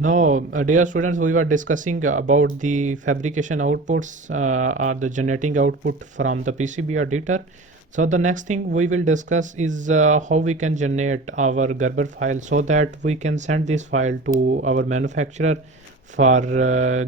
Now, dear students, we were discussing about the fabrication outputs or the generating output from the PCB editor. So the next thing we will discuss is how we can generate our Gerber file so that we can send this file to our manufacturer for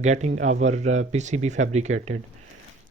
getting our PCB fabricated.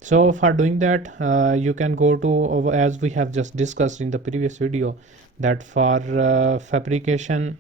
So for doing that, you can go to, as we have just discussed in the previous video, that for fabrication,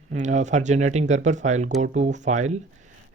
for generating Gerber file, go to file,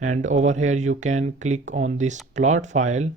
and over here you can click on this plot file.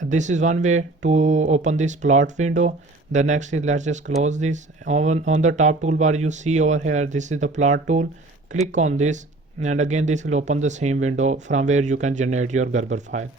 This is one way to open this plot window. The next is, let's just close this. On the top toolbar you see over here, this is the plot tool. Click on this, and again this will open the same window from where you can generate your Gerber file.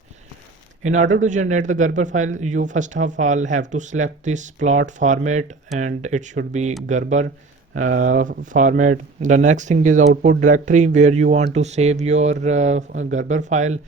In order to generate the Gerber file, you first of all have to select this plot format, and it should be Gerber format. The next thing is output directory, where you want to save your Gerber file,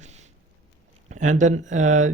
and then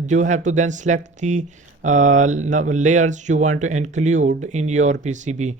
you have to then select the layers you want to include in your PCB.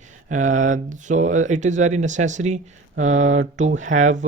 So it is very necessary to have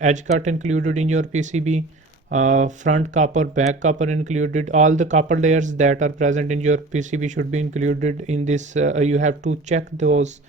edge cut included in your PCB, front copper, back copper included. All the copper layers that are present in your PCB should be included in this. You have to check those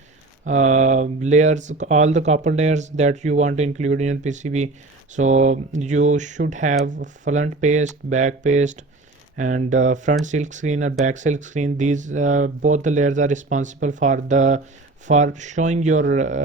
layers, all the copper layers that you want to include in your PCB. So you should have front paste, back paste, and front silk screen or back silk screen. These both the layers are responsible for showing your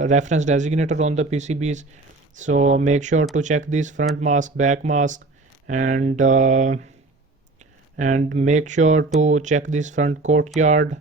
reference designator on the PCBs. So make sure to check this front mask, back mask, and make sure to check this front courtyard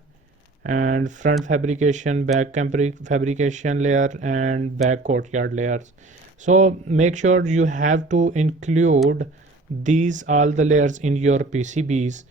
and front fabrication, back fabrication layer, and back courtyard layers. So make sure you have to include these all the layers in your PCBs,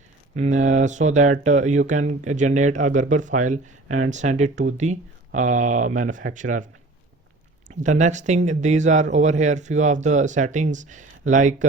so that you can generate a Gerber file and send it to the manufacturer. The next thing, these are over here few of the settings, like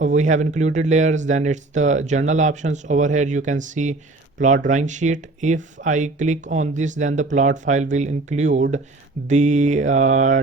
we have included layers, then it's the journal options. Over here you can see plot drawing sheet. If I click on this, then the plot file will include the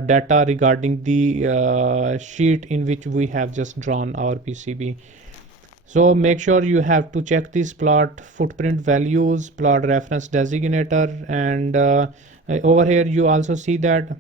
data regarding the sheet in which we have just drawn our PCB. So make sure you have to check this plot footprint values, plot reference designator, and over here you also see that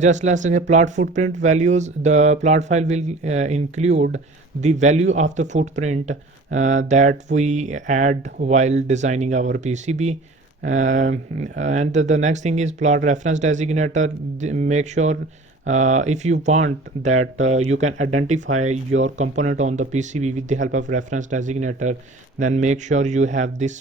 just last plot footprint values, the plot file will include the value of the footprint that we add while designing our PCB. And the next thing is plot reference designator. Make sure if you want that you can identify your component on the PCB with the help of reference designator, then make sure you have this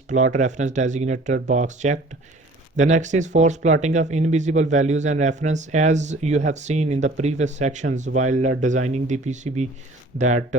plot reference designator box checked. The next is force plotting of invisible values and reference. As you have seen in the previous sections while designing the PCB, that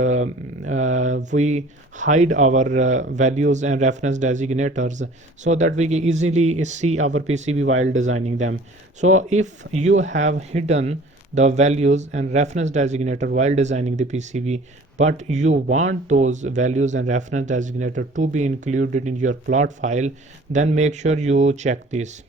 we hide our values and reference designators so that we can easily see our PCB while designing them. So if you have hidden the values and reference designator while designing the PCB, but you want those values and reference designator to be included in your plot file, then make sure you check this.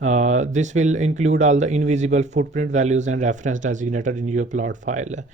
This will include all the invisible footprint values and reference designator in your plot file.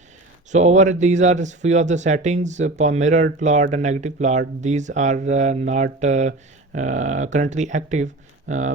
So over these are a few of the settings for mirrored plot and negative plot. These are not currently active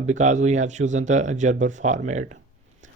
because we have chosen the Gerber format.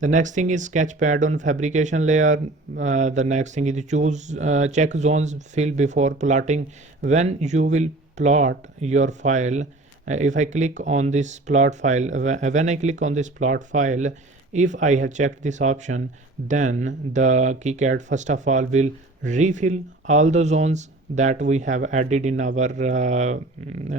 The next thing is sketchpad on fabrication layer. The next thing is to choose check zones fill before plotting. When you will plot your file, if I click on this plot file, when I click on this plot file, if I have checked this option, then the KiCad first of all will refill all the zones that we have added in our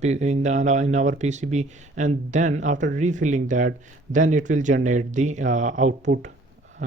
PCB, and then after refilling that, then it will generate the output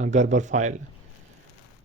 Gerber file.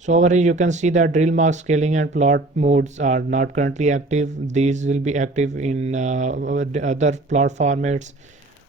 So over here you can see that drill mark scaling and plot modes are not currently active. These will be active in other plot formats.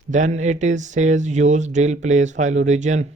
Then it is says use drill place file origin.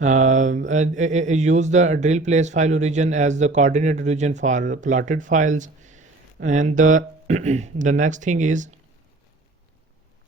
Use the drill place file origin as the coordinate region for plotted files. And the the next thing is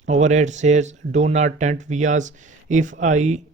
over here it says do not tent vias. If I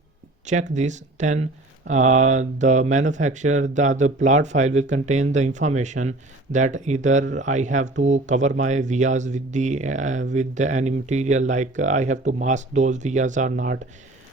check this, then the manufacturer, the plot file will contain the information that either I have to cover my vias with any material, like I have to mask those vias or not.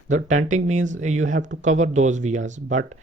The tenting means you have to cover those vias, but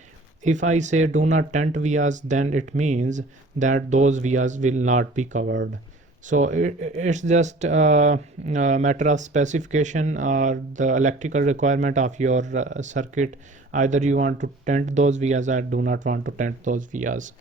if I say do not tent vias, then it means that those vias will not be covered. So it's just a matter of specification or the electrical requirement of your circuit. Either you want to tent those vias or do not want to tent those vias.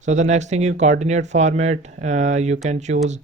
So the next thing is coordinate format. You can choose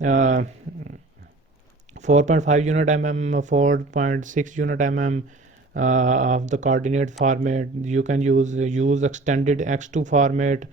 4.5 unit mm, 4.6 unit mm of the coordinate format. You can use extended x2 format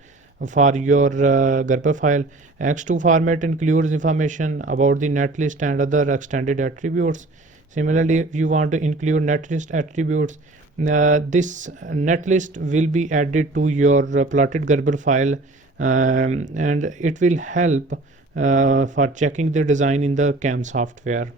for your Gerber file. X2 format includes information about the netlist and other extended attributes. Similarly, if you want to include netlist attributes, this netlist will be added to your plotted Gerber file, and it will help for checking the design in the CAM software.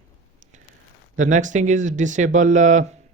The next thing is disable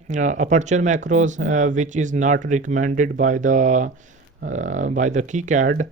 aperture macros, which is not recommended by the KiCad.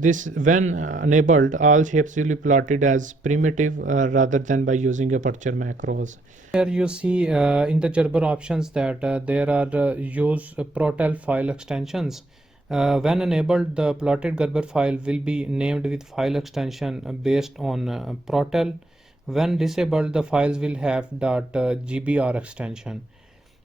This, when enabled, all shapes will be plotted as primitive rather than by using aperture macros. Here you see in the Gerber options that there are use Protel file extensions. When enabled, the plotted Gerber file will be named with file extension based on Protel. When disabled, the files will have .gbr extension.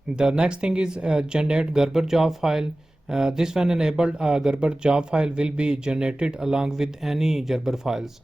The next thing is generate Gerber job file. This, when enabled, a Gerber job file will be generated along with any Gerber files.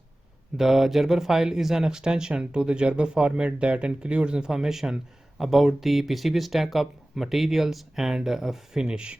The Gerber file is an extension to the Gerber format that includes information about the PCB stack-up, materials, and finish.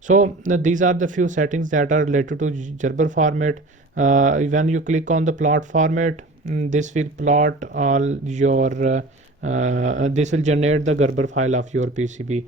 So these are the few settings that are related to Gerber format. When you click on the plot format, this will plot all your this will generate the Gerber file of your PCB.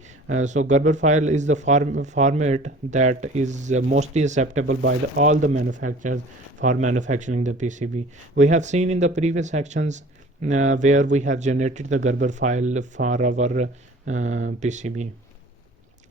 So Gerber file is the format that is mostly acceptable by all the manufacturers for manufacturing the PCB. We have seen in the previous sections where we have generated the Gerber file for our PCB.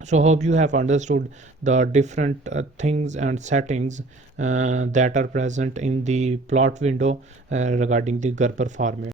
So hope you have understood the different things and settings that are present in the plot window regarding the Gerber format.